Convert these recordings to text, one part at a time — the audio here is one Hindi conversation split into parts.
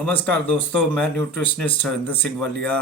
नमस्कार दोस्तों, मैं न्यूट्रिशनिस्ट हरिंदर सिंह वालिया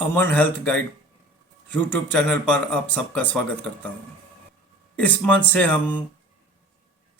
अमन हेल्थ गाइड यूट्यूब चैनल पर आप सबका स्वागत करता हूं। इस मंच से हम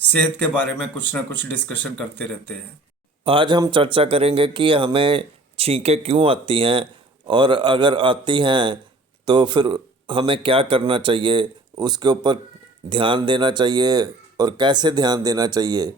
सेहत के बारे में कुछ ना कुछ डिस्कशन करते रहते हैं। आज हम चर्चा करेंगे कि हमें छींकें क्यों आती हैं और अगर आती हैं तो फिर हमें क्या करना चाहिए, उसके ऊपर ध्यान देना चाहिए और कैसे ध्यान देना चाहिए।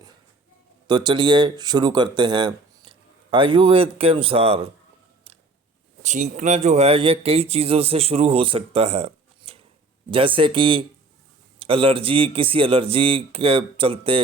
तो चलिए शुरू करते हैं। आयुर्वेद के अनुसार छींकना जो है ये कई चीज़ों से शुरू हो सकता है, जैसे कि किसी एलर्जी के चलते,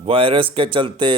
वायरस के चलते,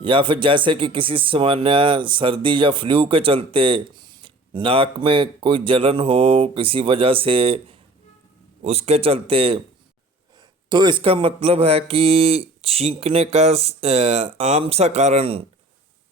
या फिर जैसे कि किसी सामान्य सर्दी या फ्लू के चलते नाक में कोई जलन हो किसी वजह से, उसके चलते। तो इसका मतलब है कि छींकने का आम सा कारण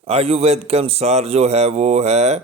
आयुर्वेद के अनुसार जो है वो है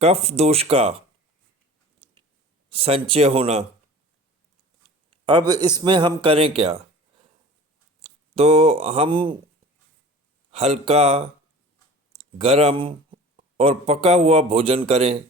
कफ दोष का संचय होना। अब इसमें हम करें क्या? तो हम हल्का, गरम और पका हुआ भोजन करें।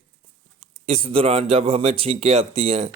इस दौरान जब हमें छींकें आती हैं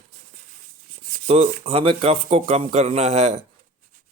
तो हमें कफ को कम करना है।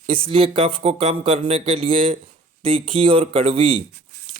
इसलिए कफ को कम करने के लिए तीखी और कड़वी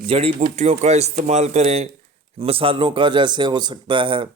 जड़ी बूटियों का इस्तेमाल करें। मसालों का जैसे हो सकता है,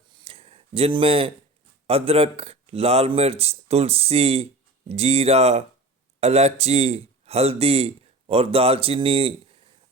जिनमें अदरक, लाल मिर्च, तुलसी, जीरा, इलायची, हल्दी और दालचीनी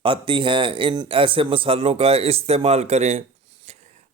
आती हैं। इन ऐसे मसालों का इस्तेमाल करें।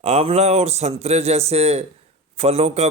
आंवला और संतरे जैसे फलों का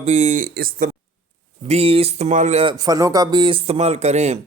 भी इस्तेमाल करें,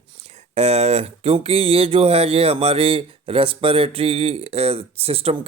क्योंकि ये जो है ये हमारी रेस्पिरेटरी सिस्टम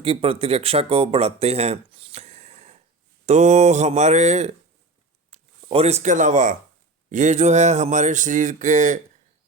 की प्रतिरक्षा को बढ़ाते हैं। तो हमारे और इसके अलावा ये जो है हमारे शरीर के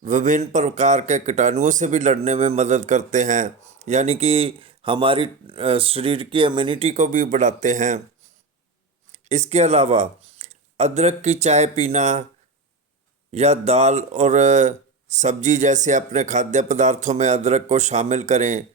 विभिन्न प्रकार के कीटाणुओं से भी लड़ने में मदद करते हैं, यानी कि हमारी शरीर की इम्यूनिटी को भी बढ़ाते हैं। इसके अलावा अदरक की चाय पीना या दाल और सब्जी जैसे अपने खाद्य पदार्थों में अदरक को शामिल करें,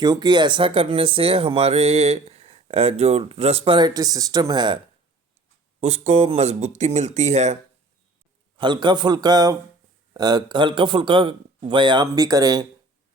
क्योंकि ऐसा करने से हमारे जो रेस्पिरेटरी सिस्टम है उसको मजबूती मिलती है। हल्का फुल्का हल्का फुल्का व्यायाम भी करें।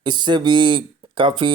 इससे भी काफ़ी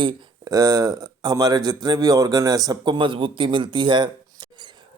हमारे जितने भी ऑर्गन हैं सबको मजबूती मिलती है।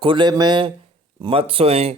खुले में मत सोएं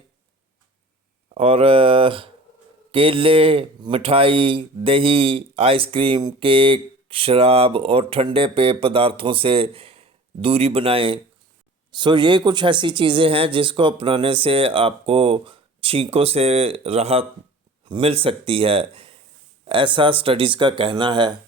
और केले, मिठाई, दही, आइसक्रीम, केक, शराब और ठंडे पेय पदार्थों से दूरी बनाएं। ये कुछ ऐसी चीज़ें हैं जिसको अपनाने से आपको छींकों से राहत मिल सकती है, ऐसा स्टडीज़ का कहना है।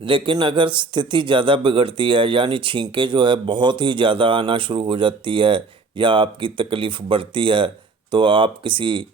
लेकिन अगर स्थिति ज़्यादा बिगड़ती है, यानी छींकें जो है बहुत ही ज़्यादा आना शुरू हो जाती है या आपकी तकलीफ़ बढ़ती है, तो आप किसी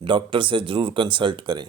डॉक्टर से ज़रूर कंसल्ट करें।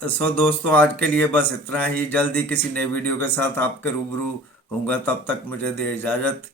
दोस्तों, आज के लिए बस इतना ही। जल्दी किसी नई वीडियो के साथ आपके रूबरू होऊंगा। तब तक मुझे दे इजाज़त।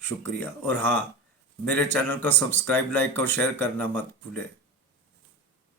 शुक्रिया। और हाँ, मेरे चैनल को सब्सक्राइब, लाइक और शेयर करना मत भूलें।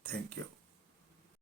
Thank you.